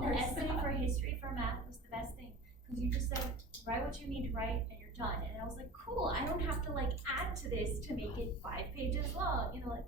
the essay for history for math was the best thing, because you just said, write what you need to write and you're done. And I was like, cool, I don't have to like add to this to make it 5 pages long, you know, like.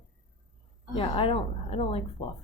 Yeah, I don't like fluff.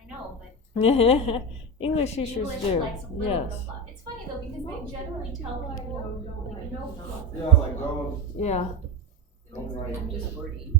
I know, but English teachers do. Likes a little bit of fluff. It's funny though, because they generally tell people, like, no fluff. Yeah, like go. Yeah. Don't write. I'm just wordy.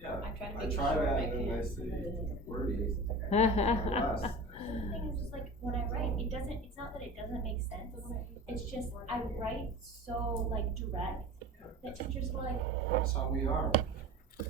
Yeah. I try to I make try sure that I and then I can. say wordy. The thing is just like when I write, it's not that it doesn't make sense. It's just I write so like direct that teachers are like, That's how we are.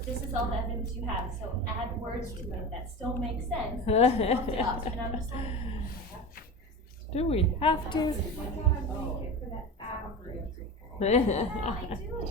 this is all the evidence you have, so add words to it that still make sense. And I'm just like, do we have to? yeah, I do.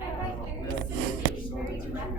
I write very direct.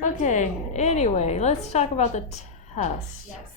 Okay, anyway, let's talk about the test. Yes.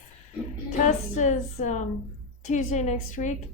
Test is Tuesday next week.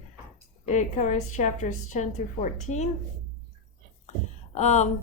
It covers chapters 10 through 14.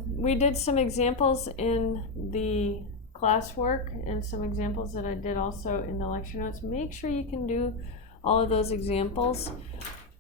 We did some examples in the classwork and some examples that I did also in the lecture notes. Make sure you can do all of those examples.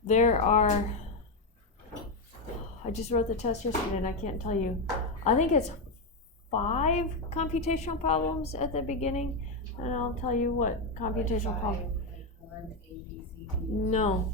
There are, I just wrote the test yesterday and I can't tell you, I think it's 5 computational problems at the beginning, and I'll tell you what computational problem. No.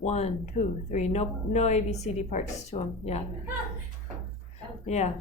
1, 2, 3. No ABCD parts to them. Yeah. Yeah.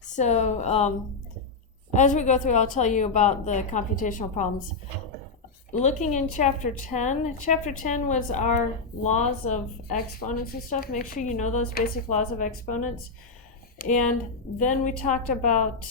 So as we go through, I'll tell you about the computational problems. Looking in chapter 10. Chapter 10 was our laws of exponents and stuff. Make sure you know those basic laws of exponents. And then we talked about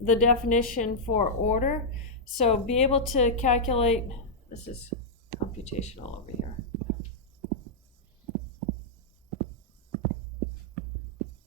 the definition for order. So be able to calculate, this is computational over here.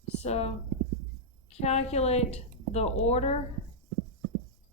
So calculate the order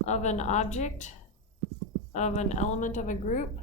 of an object, of an element of a group.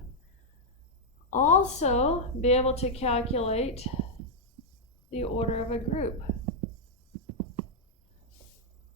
Also be able to calculate the order of a group.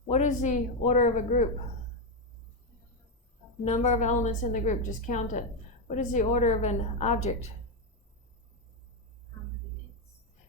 What is the order of a group? Number of elements in the group, just count it. What is the order of an object?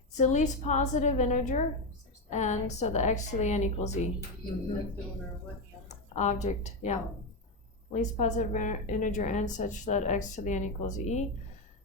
It's the least positive integer, and so the x to the n equals e. Object, yeah. Least positive integer n such that x to the n equals e.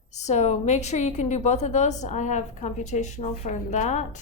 So make sure you can do both of those. I have computational for that.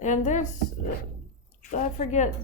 And there's, I forget,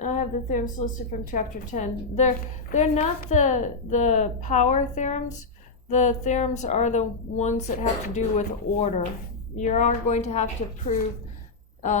I have the theorems listed from chapter 10. They're not the power theorems. The theorems are the ones that have to do with order. You are going to have to prove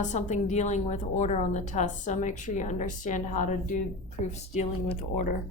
something dealing with order on the test, so make sure you understand how to do proofs dealing with order.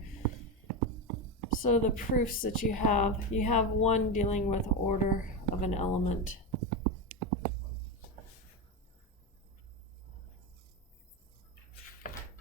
So the proofs that you have one dealing with order of an element.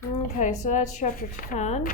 Okay, so that's chapter 10.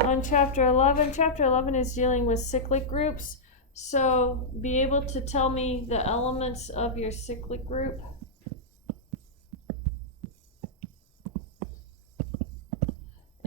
On chapter 11 is dealing with cyclic groups. So be able to tell me the elements of your cyclic group.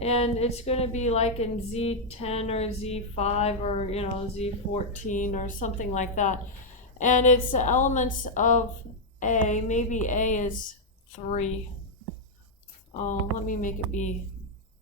And it's going to be like in Z10 or Z5 or Z14 or something like that. And it's the elements of A. Maybe A is 3. Oh, let me make it be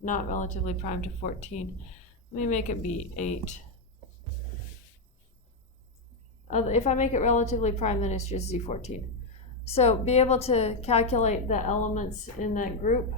not relatively prime to 14. Let me make it be 8. If I make it relatively prime, then it's just Z14. So be able to calculate the elements in that group.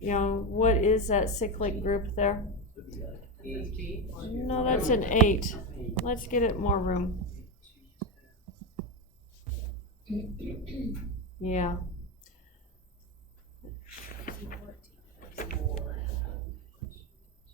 What is that cyclic group there? No, that's an 8. Let's get it more room. Yeah.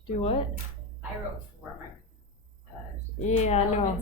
Do what? I wrote 4. Yeah, no.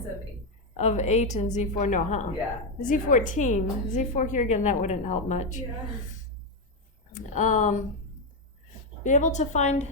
Of 8 and Z4, no, huh? Yeah. Z14. Z4 here again, that wouldn't help much. Yeah. Be able to find,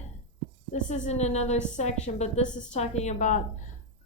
this is in another section, but this is talking about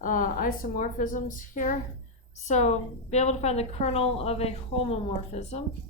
isomorphisms here. So, be able to find the kernel of a homomorphism.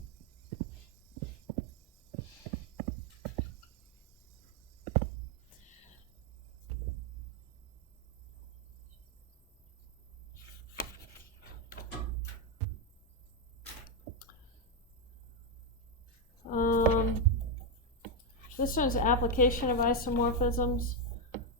This one's application of isomorphisms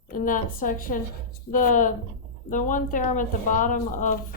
in that section. The one theorem at the bottom of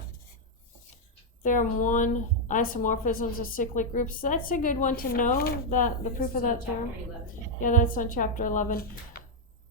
theorem 1, isomorphisms of cyclic groups, that's a good one to know, that the proof of that theorem. Chapter 11. Yeah, that's on chapter 11.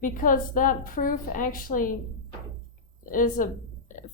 Because that proof actually is a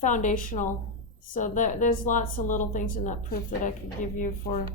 foundational. So there's lots of little things in that proof that I could give you for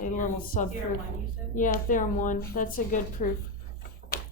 a little sub Theorem proof. 1, you said? Yeah, theorem 1. That's a good proof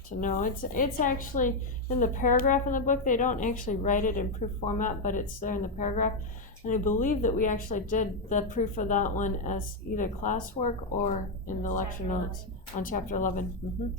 to know. It's actually in the paragraph in the book. They don't actually write it in proof format, but it's there in the paragraph. And I believe that we actually did the proof of that one as either classwork or in the lecture notes on chapter 11.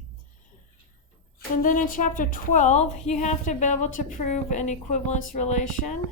And then in chapter 12, you have to be able to prove an equivalence relation.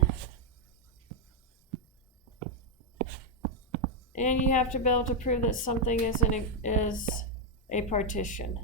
And you have to be able to prove that something is a partition.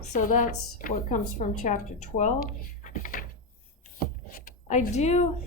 So that's what comes from chapter 12. I do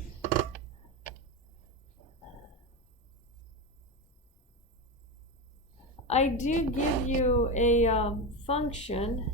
give you a function,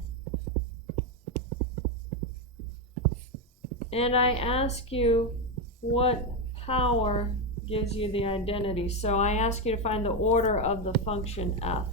and I ask you what power gives you the identity. So I ask you to find the order of the function f.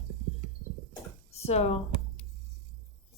So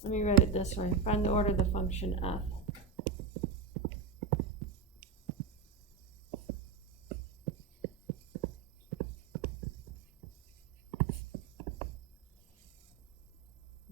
let me write it this way. Find the order of the function f.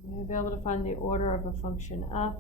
You'll be able to find the order of a function f.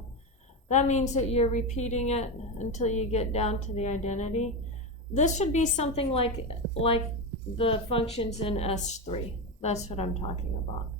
That means that you're repeating it until you get down to the identity. This should be something like the functions in S3. That's what I'm talking about.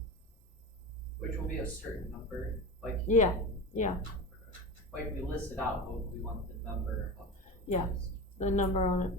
Which will be a certain number, like Yeah. like we listed out, but we want the number of Yeah. The number on it.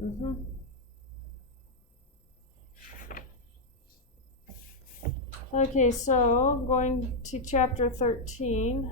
Okay, so going to chapter 13.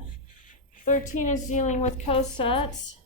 13 is dealing with cosets.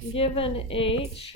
Given H,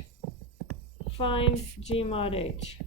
find G mod H.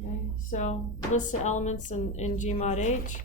Okay, so list the elements in G mod H.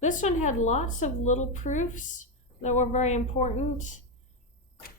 This one had lots of little proofs that were very important.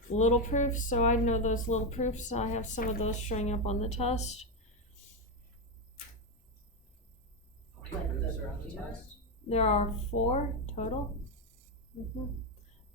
Little proofs, so I know those little proofs. I have some of those showing up on the test. how many proofs are on the test? There are 4 total.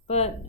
But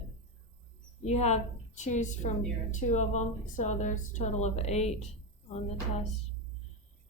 you have choose from 2 of them, so there's a total of 8 on the test.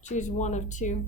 Choose one of 2.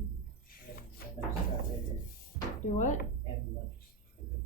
Do what?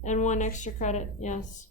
And 1 extra credit, yes.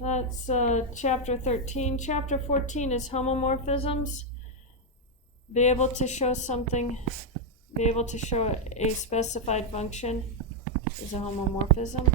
That's chapter 13. Chapter 14 is homomorphisms. Be able to show something, be able to show a specified function is a homomorphism.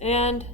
And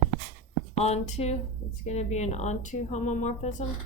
onto, it's going to be an onto homomorphism.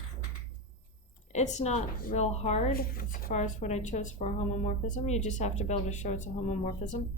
It's not real hard as far as what I chose for a homomorphism. You just have to be able to show it's a homomorphism.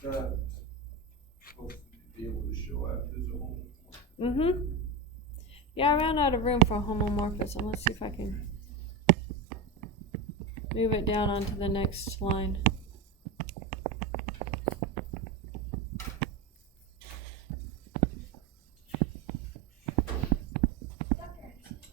Supposed to be able to show after the homomorphism. Yeah, I ran out of room for a homomorphism. Let's see if I can move it down onto the next line.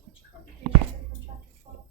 Which computation is it from chapter 12?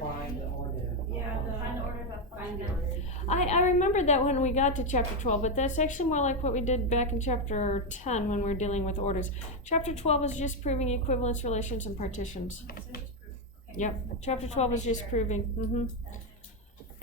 Find the order. Yeah, Find the order of a Find function. the order. I remembered that when we got to chapter 12, but that's actually more like what we did back in chapter 10 when we were dealing with orders. Chapter 12 is just proving equivalence relations and partitions. So just prove. Okay. Yep, chapter 12 is just proving.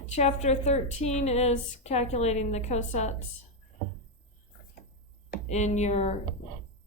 Chapter 13 is calculating the cosets in your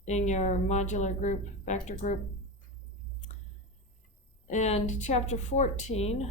modular group, vector group. And chapter 14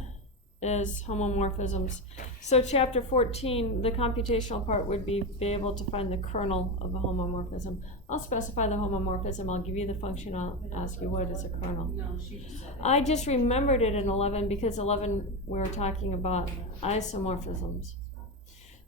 is homomorphisms. So chapter 14, the computational part would be able to find the kernel of a homomorphism. I'll specify the homomorphism, I'll give you the function, I'll ask you what is a kernel. No, she just said it. I just remembered it in 11 because 11 we were talking about isomorphisms.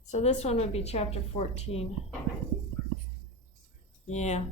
So this one would be chapter 14. Yeah.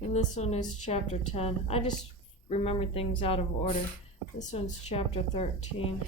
And this one is chapter 10. I just remember things out of order. This one's chapter 13.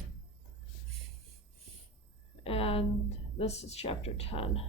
And this is chapter 10.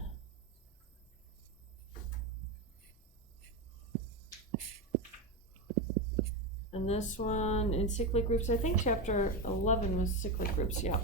And this one in cyclic groups, I think chapter 11 was cyclic groups, yeah.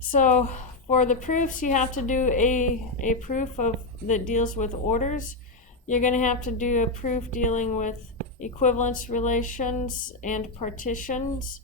So for the proofs, you have to do a proof that deals with orders. You're going to have to do a proof dealing with equivalence relations and partitions,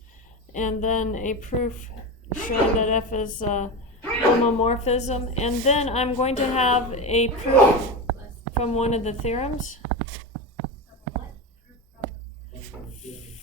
and then a proof showing that F is a homomorphism. And then I'm going to have a proof from one of the theorems.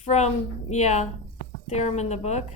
From, yeah, theorem in the book.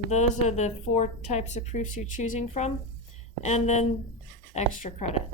Those are the 4 types of proofs you're choosing from, and then extra credit.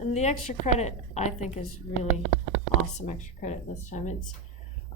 And the extra credit, I think, is really awesome extra credit this time. It's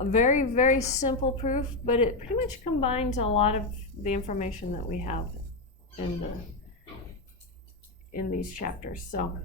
a very, very simple proof, but it pretty much combines a lot of the information that we have in these chapters. So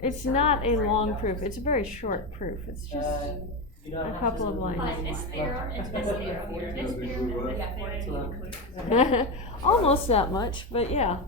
it's not a long proof. It's a very short proof. It's just a couple of lines. But this theorem and this theorem, this theorem and this theorem. Almost that much, but yeah.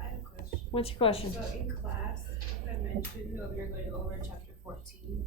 I have a question. What's your question? So in class, I mentioned that we were going over chapter 14.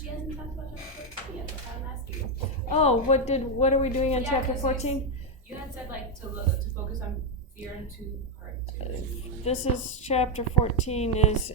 She hasn't talked about chapter 14 yet, that's why I'm asking. Oh, what are we doing in Yeah, chapter 'cause 14? You had said like to focus on theorem 2, part 2. This is chapter 14 is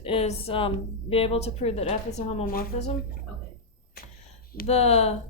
be able to prove that F is a homomorphism. Okay. The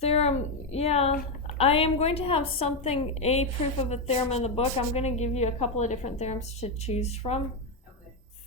theorem, yeah, I am going to have something, a proof of a theorem in the book. I'm going to give you a couple of different theorems to choose from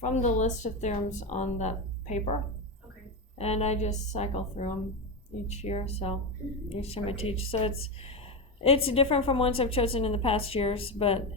the list of theorems on that paper. Okay. And I just cycle through them each year, so each time I teach. So it's different from ones I've chosen in the past years, but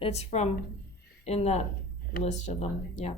it's from in that list of them, yeah.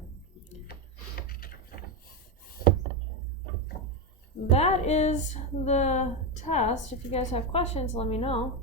That is the test. If you guys have questions, let me know.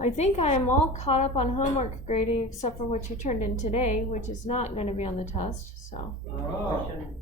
I think I am all caught up on homework grading except for what you turned in today, which is not going to be on the test, so. Question.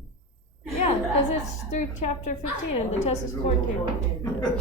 Yeah, because it's through chapter 15 and the test is 14.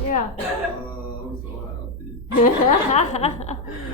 Yeah. I'm so happy. I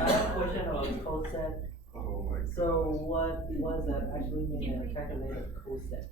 have a question about coset. Oh my God. So what was that actually mean to calculate a coset?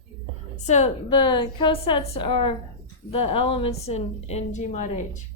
So the cosets are the elements in G mod H.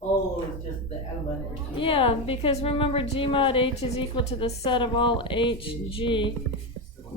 Oh, it's just the element. Yeah, because remember G mod H is equal to the set of all H, G.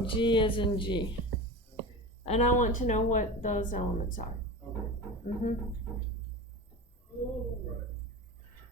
G is in G. And I want to know what those elements are.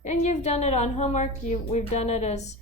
And you've done it on homework. We've done it as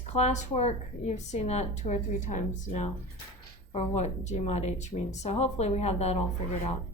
classwork. You've seen that 2 or 3 times now for what G mod H means. So hopefully we have that all figured out.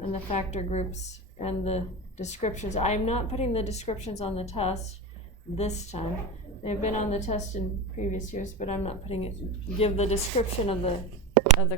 And the factor groups and the descriptions. I'm not putting the descriptions on the test this time. They've been on the test in previous years, but I'm not putting it. Give the description of the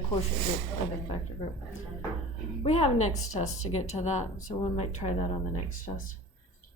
quotient group, of the factor group. We have next test to get to that, so we might try that on the next test.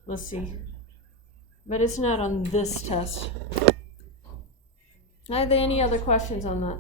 Let's see. But it's not on this test. Are there any other questions on that?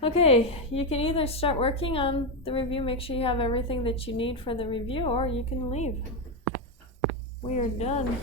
Okay, you can either start working on the review, make sure you have everything that you need for the review, or you can leave. We are done.